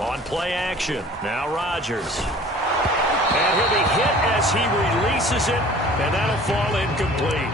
On play action, now Rodgers. And he'll be hit as he releases it, and that'll fall incomplete.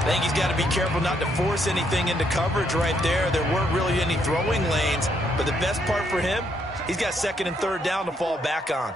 I think he's got to be careful not to force anything into coverage right there. There weren't really any throwing lanes, but the best part for him, he's got second and third down to fall back on.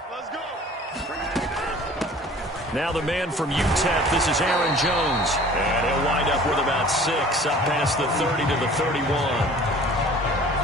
Now the man from UTEP, this is Aaron Jones. And he'll wind up with about 6, up past the 30 to the 31.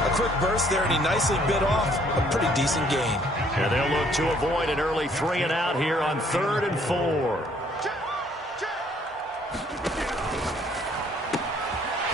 A quick burst there, and he nicely bit off a pretty decent gain. And they'll look to avoid an early 3 and out here on 3rd and 4.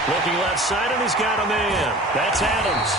Looking left side, and he's got a man. That's Adams.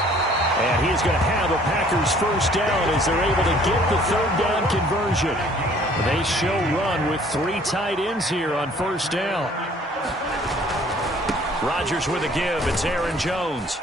And he is going to have a Packers first down as they're able to get the 3rd down conversion. They show run with 3 tight ends here on first down. Rodgers with a give. It's Aaron Jones.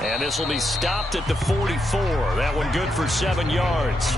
And this will be stopped at the 44. That one good for 7 yards.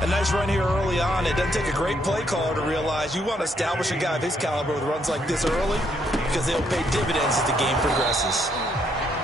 A nice run here early on. It doesn't take a great play caller to realize you want to establish a guy of his caliber with runs like this early because they'll pay dividends as the game progresses.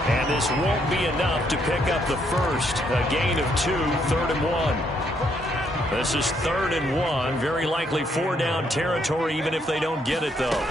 And this won't be enough to pick up the first. A gain of 2, 3rd and 1. This is 3rd and 1. Very likely 4 down territory even if they don't get it, though.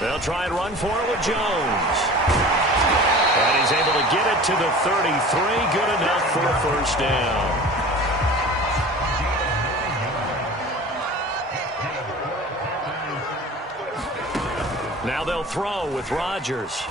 They'll try and run for it with Jones. And he's able to get it to the 33. Good enough for a first down. Now they'll throw with Rodgers.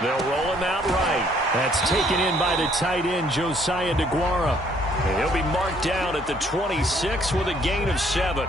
They'll roll him out right. That's taken in by the tight end, Josiah DeGuara. And he'll be marked down at the 26 with a gain of 7.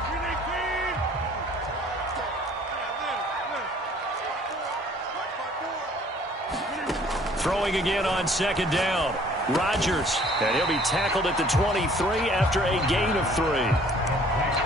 Throwing again on 2nd down. Rodgers. And he'll be tackled at the 23 after a gain of 3.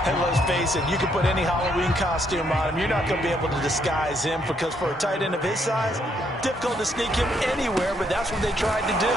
And let's face it, you can put any Halloween costume on him. You're not going to be able to disguise him because for a tight end of his size, difficult to sneak him anywhere, but that's what they tried to do.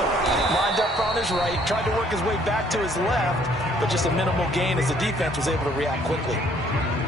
Lined up on his right, tried to work his way back to his left, but just a minimal gain as the defense was able to react quickly.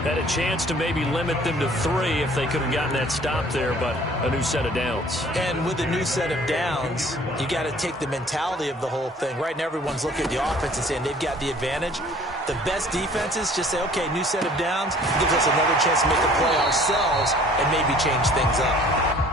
Had a chance to maybe limit them to 3 if they could have gotten that stop there, but a new set of downs. And with a new set of downs, you got to take the mentality of the whole thing. Right now, everyone's looking at the offense and saying they've got the advantage. The best defenses just say, okay, new set of downs, gives us another chance to make a play ourselves and maybe change things up.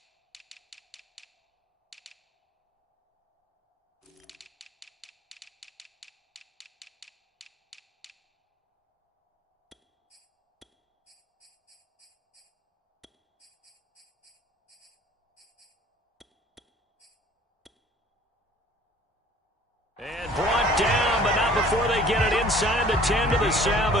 And brought down, but not before they get it inside the 10 to the 7.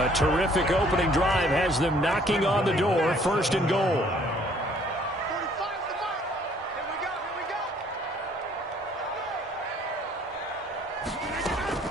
A terrific opening drive has them knocking on the door, 1st and goal.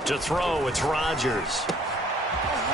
To throw, it's Rodgers.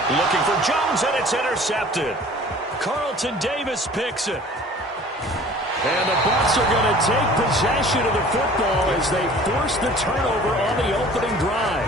Looking for Jones, and it's intercepted. Carlton Davis picks it. And the Bucs are going to take possession of the football as they force the turnover on the opening drive.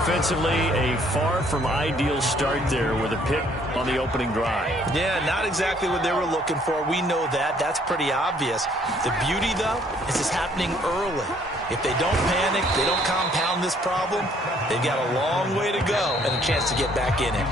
Offensively, a far from ideal start there with a pick on the opening drive. Yeah, not exactly what they were looking for. We know that. That's pretty obvious. The beauty, though, is it's happening early. If they don't panic, they don't compound this problem, they've got a long way to go and a chance to get back in it.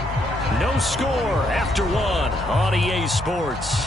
No score after 1 on EA Sports.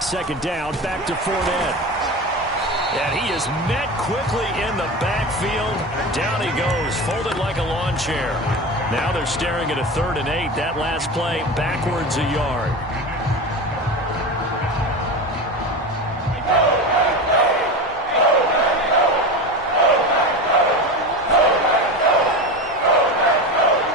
Second down, back to Fournette. And he is met quickly in the backfield. Down he goes, folded like a lawn chair. Now they're staring at a 3rd and 8. That last play, backwards a yard.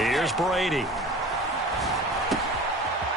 Here's Brady.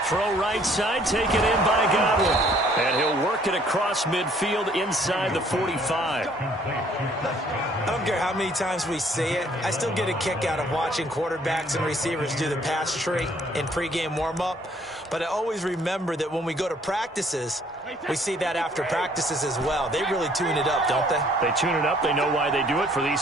Throw right side, taken in by Godwin. And he'll work it across midfield inside the 45. I don't care how many times we see it. I still get a kick out of watching quarterbacks and receivers do the pass tree in pregame warm-up. But I always remember that when we go to practices, we see that after practices as well. They really tune it up, don't they? They tune it up. They know why they do it for these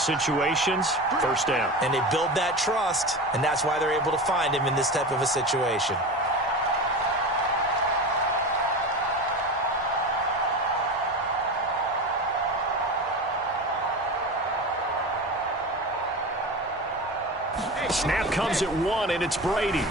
situations. First down. And they build that trust, and that's why they're able to find him in this type of a situation. Snap comes at 1, and it's Brady.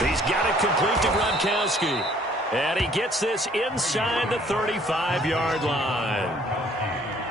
He's got it complete to Gronkowski. And he gets this inside the 35-yard line.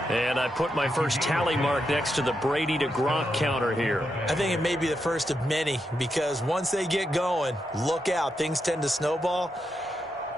And I put my first tally mark next to the Brady to Gronk counter here. I think it may be the first of many, because once they get going, look out, things tend to snowball.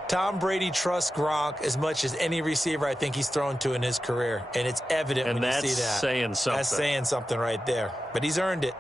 Tom Brady trusts Gronk as much as any receiver I think he's thrown to in his career. And it's evident when you see that. And that's saying something. That's saying something right there. But he's earned it.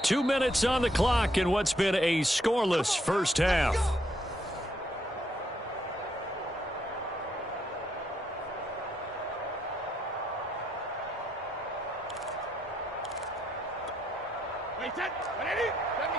Two minutes on the clock in what's been a scoreless first half.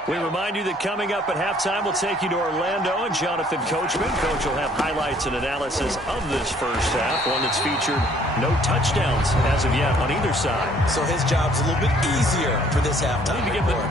We remind you that coming up at halftime, we'll take you to Orlando and Jonathan Coachman. Coach will have highlights and analysis of this first half, one that's featured no touchdowns as of yet on either side. So his job's a little bit easier for this halftime.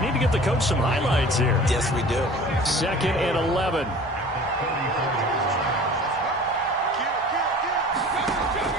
Need to give the coach some highlights here. Yes, we do. 2nd and 11.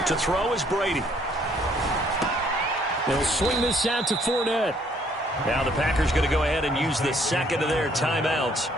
To throw is Brady. They'll swing this out to Fournette. Now the Packers going to go ahead and use the second of their timeouts.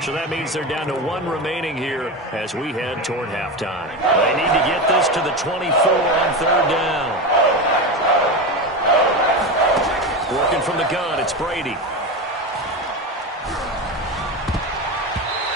So that means they're down to 1 remaining here as we head toward halftime. They need to get this to the 24 on 3rd down. Working from the gun, it's Brady.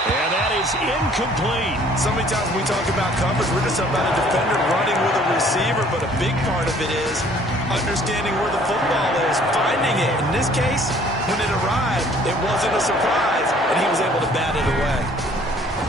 And that is incomplete. So many times when we talk about coverage, we're just about a defender running with a receiver, but a big part of it is understanding where the football is, finding it. In this case, when it arrived, it wasn't a surprise, and he was able to bat it away.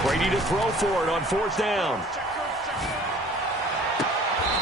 Brady to throw for it on 4th down.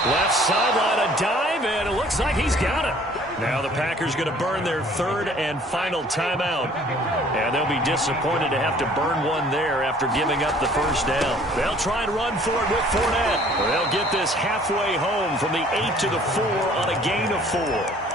Left sideline, a dive, and it looks like he's got it. Now the Packers going to burn their 3rd and final timeout. And they'll be disappointed to have to burn one there after giving up the first down. They'll try and run for it with Fournette. They'll get this halfway home from the 8 to the 4 on a gain of 4.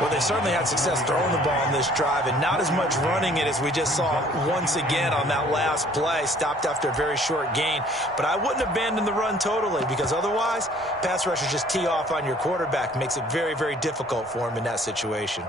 Well, they certainly had success throwing the ball on this drive, and not as much running it as we just saw once again on that last play. Stopped after a very short gain. But I wouldn't abandon the run totally, because otherwise, pass rushers just tee off on your quarterback. Makes it very, very difficult for him in that situation.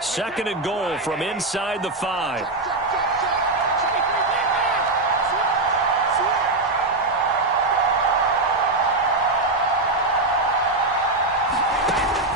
Second and goal from inside the 5.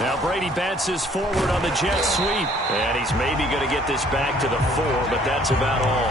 Now Brady bounces forward on the jet sweep. And he's maybe going to get this back to the 4, but that's about all.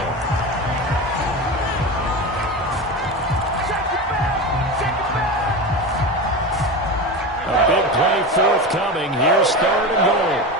A big play forthcoming. Here's 3rd and goal.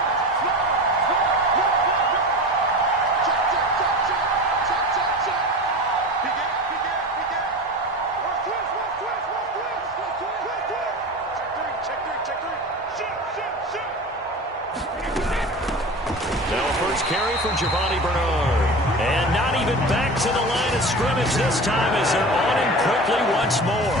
This time as they're on him quickly once more.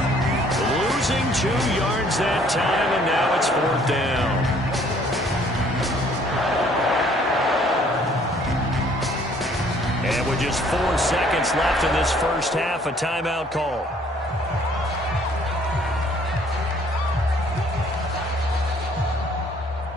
Losing 2 yards that time, and now it's 4th down. And with just 4 seconds left in this first half, a timeout call.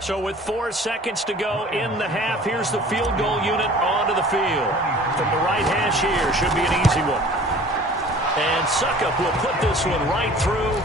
So with 4 seconds to go in the half, here's the field goal unit onto the field. From the right hash here, should be an easy one. And Suckup will put this one right through.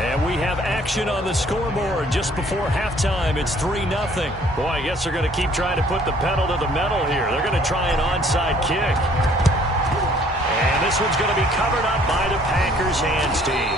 And we have action on the scoreboard just before halftime. It's 3-0. Boy, I guess they're going to keep trying to put the pedal to the metal here. They're going to try an onside kick. And this one's going to be covered up by the Packers hands team.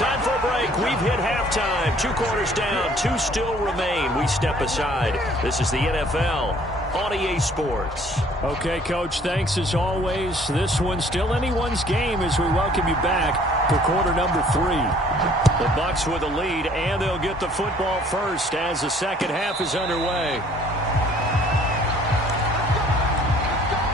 Time for a break. We've hit halftime. 2 quarters down. 2 still remain. We step aside. This is the NFL on EA Sports. Okay, Coach, thanks as always. This one's still anyone's game as we welcome you back for quarter number 3. The Bucs with a lead, and they'll get the football first as the second half is underway.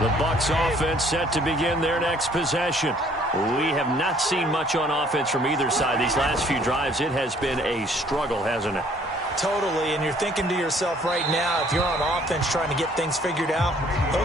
The Bucs offense set to begin their next possession. We have not seen much on offense from either side. These last few drives, it has been a struggle, hasn't it? Totally, and you're thinking to yourself right now, if you're on offense trying to get things figured out,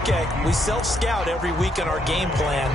okay, we self-scout every week in our game plan.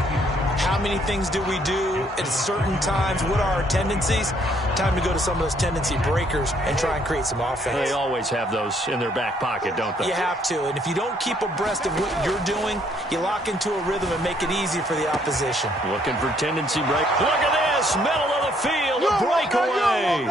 How many things do we do at certain times? What are our tendencies? Time to go to some of those tendency breakers and try and create some offense. They always have those in their back pocket, don't they? You have to, and if you don't keep abreast of what you're doing, you lock into a rhythm and make it easy for the opposition. Looking for tendency break. Look at this, middle of the field, a breakaway.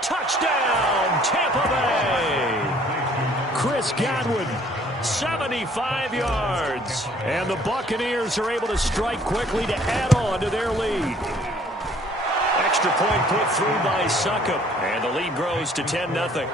Touchdown, Tampa Bay. Chris Godwin. 75 yards. And the Buccaneers are able to strike quickly to add on to their lead. Extra point put through by Suckup. And the lead grows to 10-0.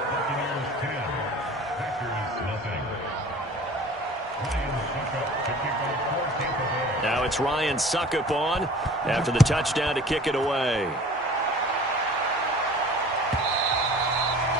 Now it's Ryan Suckup on after the touchdown to kick it away.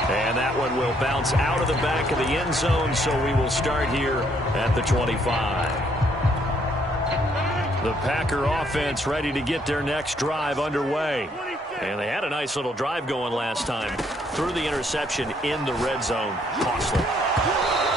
And that one will bounce out of the back of the end zone, so we will start here at the 25. The Packer offense ready to get their next drive underway. And they had a nice little drive going last time. Threw the interception in the red zone. Costly.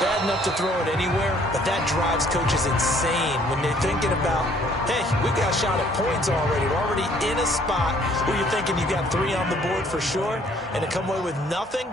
Bad enough to throw it anywhere, but that drives coaches insane when they're thinking about, hey, we've got a shot at points already. We're already in a spot where you're thinking you've got 3 on the board for sure, and to come away with nothing,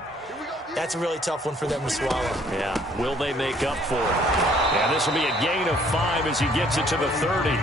that's a really tough one for them to swallow. Yeah, will they make up for it? And this will be a gain of 5 as he gets it to the 30.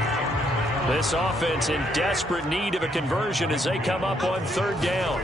This offense in desperate need of a conversion as they come up on 3rd down.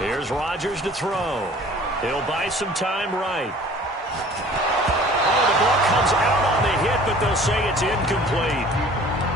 Here's Rodgers to throw. He'll buy some time right. Oh, the ball comes out on the hit, but they'll say it's incomplete.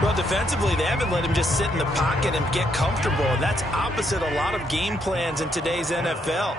Well, defensively, they haven't let him just sit in the pocket and get comfortable. And that's opposite a lot of game plans in today's NFL.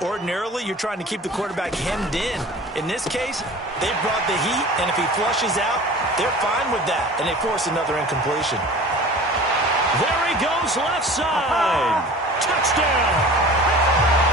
Ordinarily, you're trying to keep the quarterback hemmed in. In this case, they brought the heat, and if he flushes out, they're fine with that, and they force another incompletion. There he goes left side. Touchdown.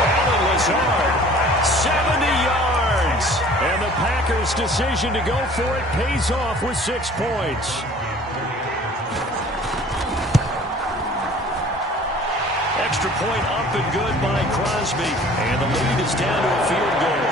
Allen Lazard, 70 yards. And the Packers' decision to go for it pays off with 6 points. Extra point up and good by Crosby. And the lead is down to a field goal.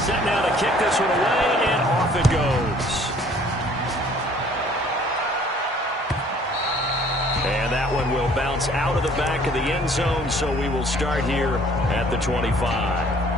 Set now to kick this one away, and off it goes. And that one will bounce out of the back of the end zone, so we will start here at the 25.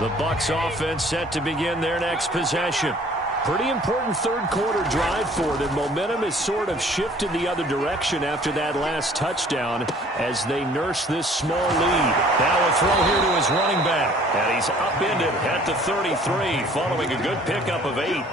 The Bucs offense set to begin their next possession. Pretty important 3rd quarter drive for them. Momentum has sort of shifted the other direction after that last touchdown as they nurse this small lead. Now a throw here to his running back. And he's upended at the 33 following a good pickup of 8.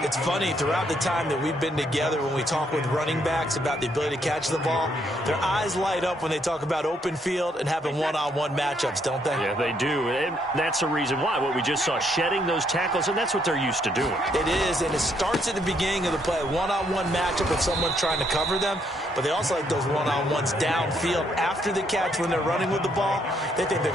It's funny, throughout the time that we've been together, when we talk with running backs about the ability to catch the ball, their eyes light up when they talk about open field and having one-on-one matchups, don't they? Yeah, they do. And that's the reason why. What we just saw, shedding those tackles, and that's what they're used to doing. It is, and it starts at the beginning of the play. One-on-one matchup with someone trying to cover them, but they also like those one-on-ones downfield after the catch when they're running with the ball. They think they're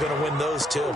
going to win those, too.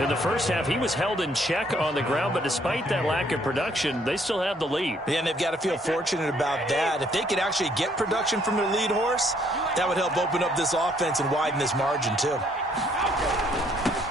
In the first half, he was held in check on the ground, but despite that lack of production, they still have the lead. Yeah, and they've got to feel fortunate about that. If they could actually get production from their lead horse, that would help open up this offense and widen this margin, too.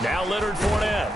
Now Leonard Fournette.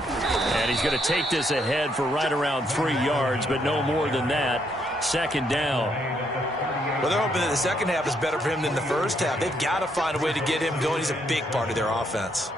And he's going to take this ahead for right around 3 yards, but no more than that. Second down. Well, they're hoping that the second half is better for him than the first half. They've got to find a way to get him going. He's a big part of their offense.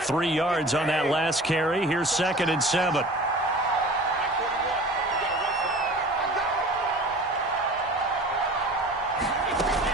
Three yards on that last carry. Here's 2nd and 7.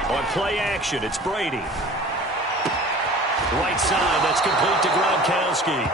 On play action, it's Brady. Right side, that's complete to Gronkowski.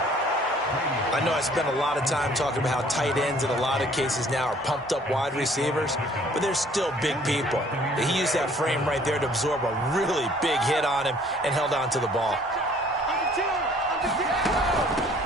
I know I spent a lot of time talking about how tight ends in a lot of cases now are pumped up wide receivers, but they're still big people. He used that frame right there to absorb a really big hit on him and held on to the ball.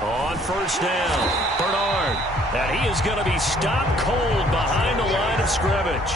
On first down, Bernard. And he is going to be stopped cold behind the line of scrimmage.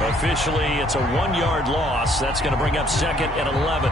Officially, it's a 1-yard loss. That's going to bring up 2nd and 11.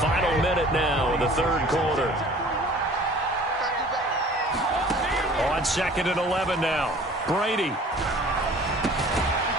Final minute now in the third quarter. On 2nd and 11 now. Brady.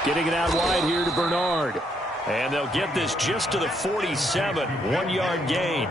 Getting it out wide here to Bernard. And they'll get this just to the 47. 1-yard gain.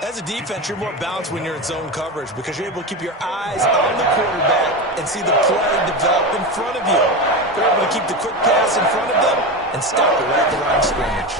As a defense, you're more balanced when you're in zone coverage because you're able to keep your eyes on the quarterback and see the play develop in front of you. They're able to keep the quick pass in front of them and stop it right at the line of scrimmage.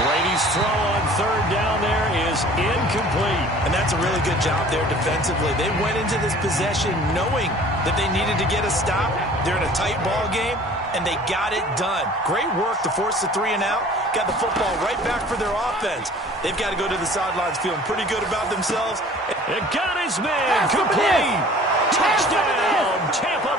Brady's throw on third down there is incomplete. And that's a really good job there defensively. They went into this possession knowing that they needed to get a stop. They're in a tight ball game, and they got it done. Great work to force the 3 and out. Got the football right back for their offense. They've got to go to the sidelines feeling pretty good about themselves. It got his man complete. Touchdown, Tampa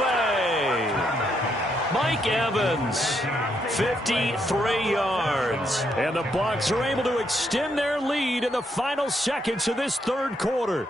Bay. Mike Evans, 53 yards. And the Bucs are able to extend their lead in the final seconds of this third quarter.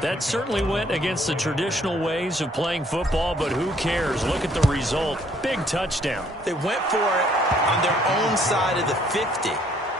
That certainly went against the traditional ways of playing football, but who cares? Look at the result. Big touchdown. They went for it on their own side of the 50.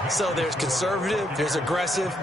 So there's conservative, there's aggressive,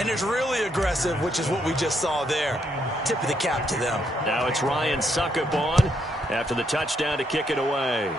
and there's really aggressive, which is what we just saw there. Tip of the cap to them. Now it's Ryan Suckup on after the touchdown to kick it away.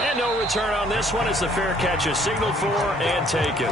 And no return on this one as the fair catch is signaled for and taken.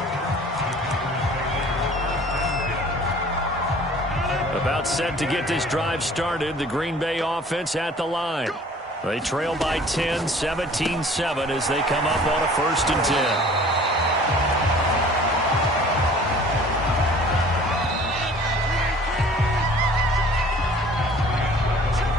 About set to get this drive started, the Green Bay offense at the line. They trail by 10, 17-7 as they come up on a 1st and 10.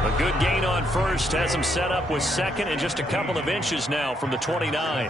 A good gain on first has them set up with 2nd and just a couple of inches now from the 29.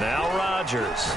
Now Rodgers.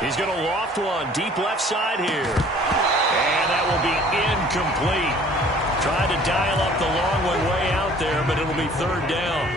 He's going to loft one deep left side here. And that will be incomplete. Tried to dial up the long one way out there, but it'll be 3rd down.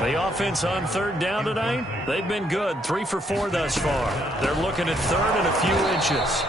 The offense on 3rd down tonight, they've been good. 3 for 4 thus far. They're looking at 3rd and a few inches.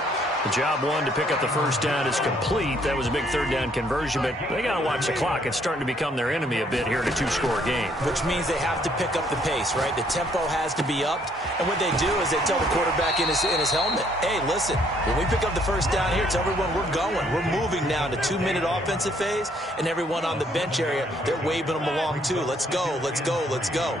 The job one to pick up the 1st down is complete. That was a big 3rd down conversion, but they got to watch the clock. It's starting to become their enemy a bit here in a 2-score game. Which means they have to pick up the pace, right? The tempo has to be upped. And what they do is they tell the quarterback in his helmet, hey, listen, when we pick up the 1st down here, tell everyone we're going. We're moving now to 2-minute offensive phase, and everyone on the bench area, they're waving them along too. Let's go, let's go, let's go.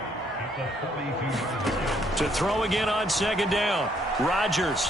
To throw again on 2nd down, Rodgers.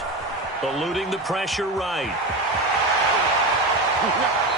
Eluding the pressure right.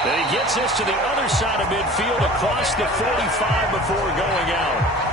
Then he gets this to the other side of midfield across the 45 before going out.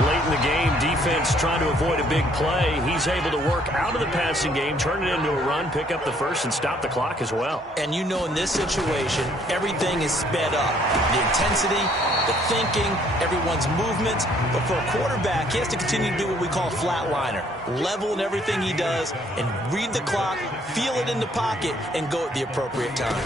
Late in the game, defense trying to avoid a big play. He's able to work out of the passing game, turn it into a run, pick up the 1st, and stop the clock as well. And you know in this situation, everything is sped up. The intensity, the thinking, everyone's movements. But for a quarterback, he has to continue to do what we call a flatliner. Level in everything he does and read the clock, feel it in the pocket, and go at the appropriate time.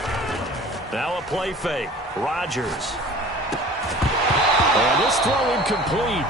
Now a play fake. Rodgers. And this throw incomplete.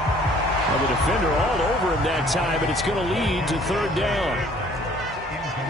Well, the defender all over him that time, but it's going to lead to 3rd down.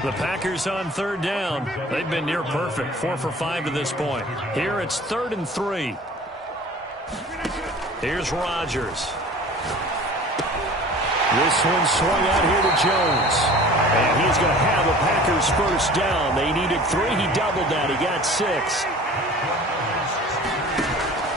The Packers on 3rd down. They've been near perfect, 4 for 5 to this point. Here it's 3rd and 3. Here's Rodgers. This one swung out here to Jones. And he's going to have a Packers first down. They needed 3. He doubled that. He got 6.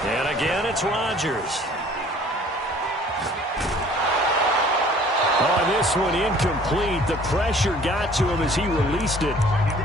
And again, it's Rodgers. Oh, this one incomplete. The pressure got to him as he released it.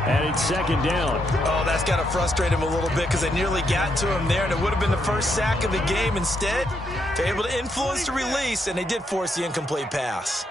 And it's second down. Oh, that's got to frustrate him a little bit because they nearly got to him there, and it would have been the first sack of the game. Instead, they're able to influence the release, and they did force the incomplete pass.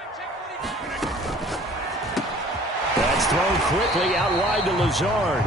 That's thrown quickly out wide to Lazard.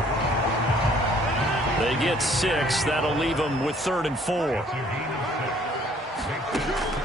They get 6. That'll leave them with 3rd and 4.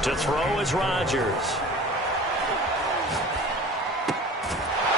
To throw is Rodgers.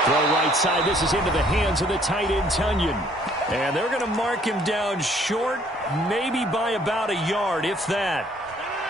Throw right side. This is into the hands of the tight end, Tunyon. And they're going to mark him down short, maybe by about a yard, if that.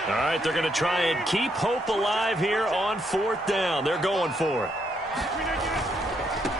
All right, they're going to try and keep hope alive here on 4th down. They're going for it.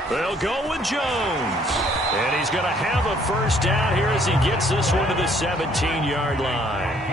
They'll go with Jones. And he's going to have a first down here as he gets this one to the 17-yard line.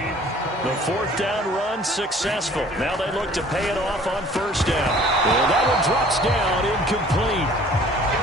The 4th down run successful. Now they look to pay it off on 1st down. Well, that one drops down, incomplete.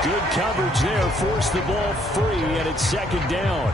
Good coverage there, forced the ball free, and it's 2nd down.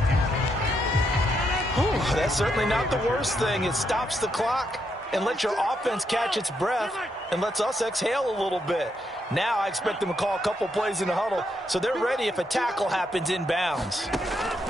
Whew, that's certainly not the worst thing. It stops the clock and lets your offense catch its breath and lets us exhale a little bit. Now I expect them to call a couple plays in the huddle, so they're ready if a tackle happens inbounds.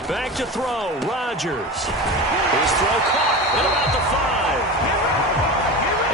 Back to throw, Rodgers. His throw caught at about the 5.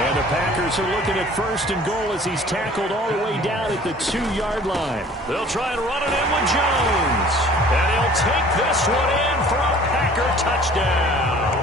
And the Packers are looking at 1st and goal as he's tackled all the way down at the 2-yard line. They'll try and run it in with Jones. And he'll take this one in for a Packer touchdown.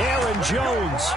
Aaron Jones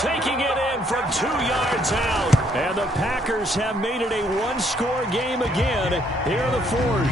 taking it in from 2 yards out. And the Packers have made it a 1-score game again here in the 4th.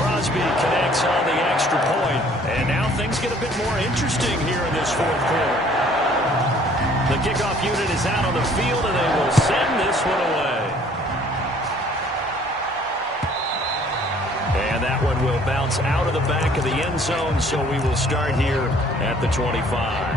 Crosby connects on the extra point. And now things get a bit more interesting here in this 4th quarter. The kickoff unit is out on the field, and they will send this one away. And that one will bounce out of the back of the end zone, so we will start here at the 25.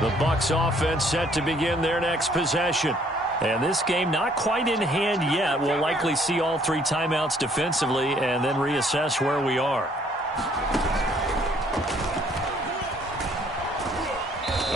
The Bucs offense set to begin their next possession. And this game not quite in hand yet. We'll likely see all 3 timeouts defensively and then reassess where we are.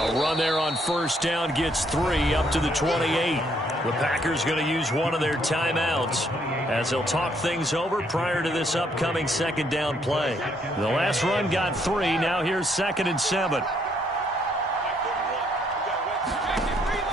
A run there on 1st down gets 3 up to the 28. The Packers going to use one of their timeouts as they'll talk things over prior to this upcoming 2nd down play. The last run got 3. Now here's 2nd and 7.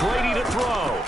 Brady to throw.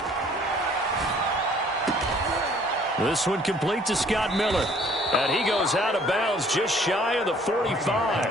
This one complete to Scott Miller. And he goes out of bounds just shy of the 45.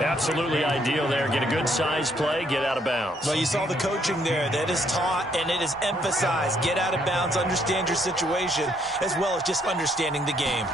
Absolutely ideal there. Get a good size play, get out of bounds. Well, you saw the coaching there. That is taught and it is emphasized. Get out of bounds, understand your situation, as well as just understanding the game.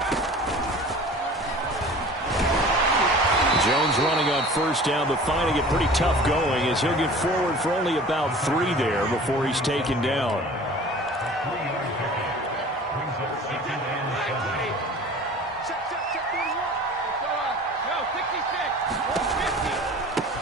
Jones running on 1st down, but finding it pretty tough going as he'll get forward for only about 3 there before he's taken down.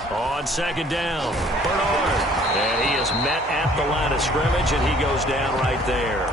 On 2nd down, Bernard. And he is met at the line of scrimmage, and he goes down right there.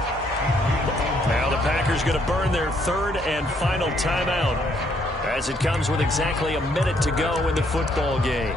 Now the Packers going to burn their 3rd and final timeout as it comes with exactly a minute to go in the football game.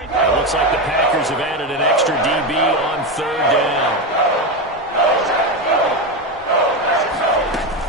It looks like the Packers have added an extra DB on 3rd down.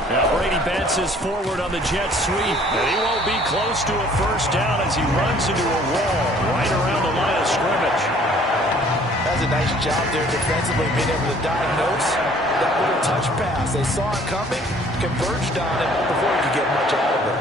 Now Brady bounces forward on the jet sweep, and he won't be close to a 1st down as he runs into a wall right around the line of scrimmage. That's a nice job there defensively, being able to diagnose that little touch pass. They saw it coming, converged on it before he could get much out of it.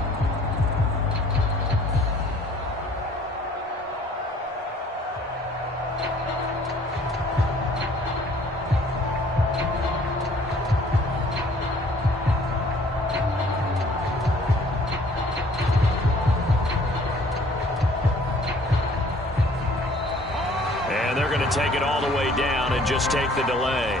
Take it all the way down and just take the delay.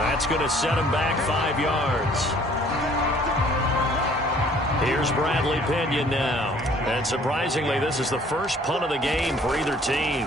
That's going to set him back 5 yards. Here's Bradley Pinion now. And surprisingly, this is the first punt of the game for either team.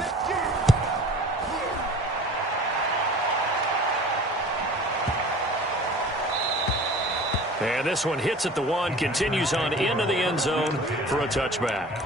And this one hits at the 1, continues on into the end zone for a touchback.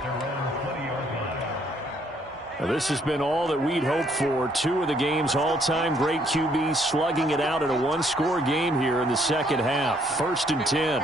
Now, this has been all that we'd hoped for. 2 of the game's all-time great QBs slugging it out in a one-score game here in the second half. 1st and 10.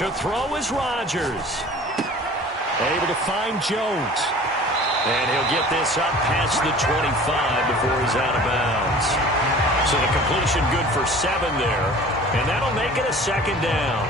To throw is Rodgers. Able to find Jones. And he'll get this up past the 25 before he's out of bounds. So the completion good for 7 there. And that'll make it a 2nd down.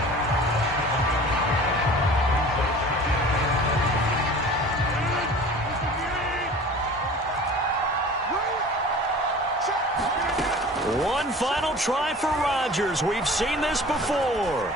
One final try for Rodgers. We've seen this before.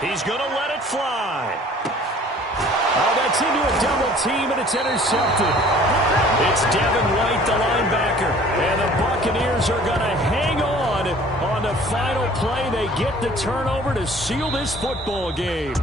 He's going to let it fly. Oh, that's into a double team, and it's intercepted. It's Devin White, the linebacker. And the Buccaneers are going to hang on the final play. They get the turnover to seal this football game.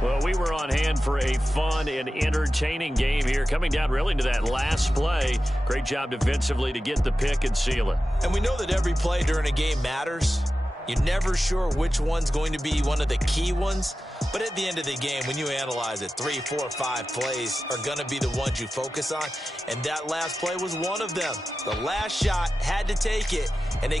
Well, we were on hand for a fun and entertaining game here. Coming down really to that last play. Great job defensively to get the pick and seal it. And we know that every play during a game matters. You're never sure which one's going to be one of the key ones. But at the end of the game, when you analyze it, 3, 4, 5 plays are going to be the ones you focus on. And that last play was one of them. The last shot had to take it, and they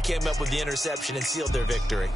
came up with the interception and sealed their victory.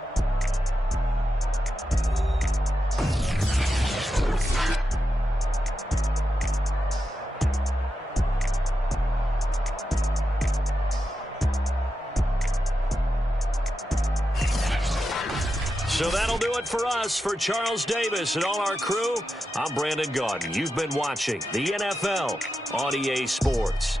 So that'll do it for us. For Charles Davis and all our crew, I'm Brandon Gaudin. You've been watching the NFL on EA Sports.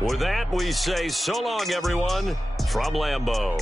With that, we say so long, everyone, from Lambeau.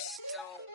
Crystal.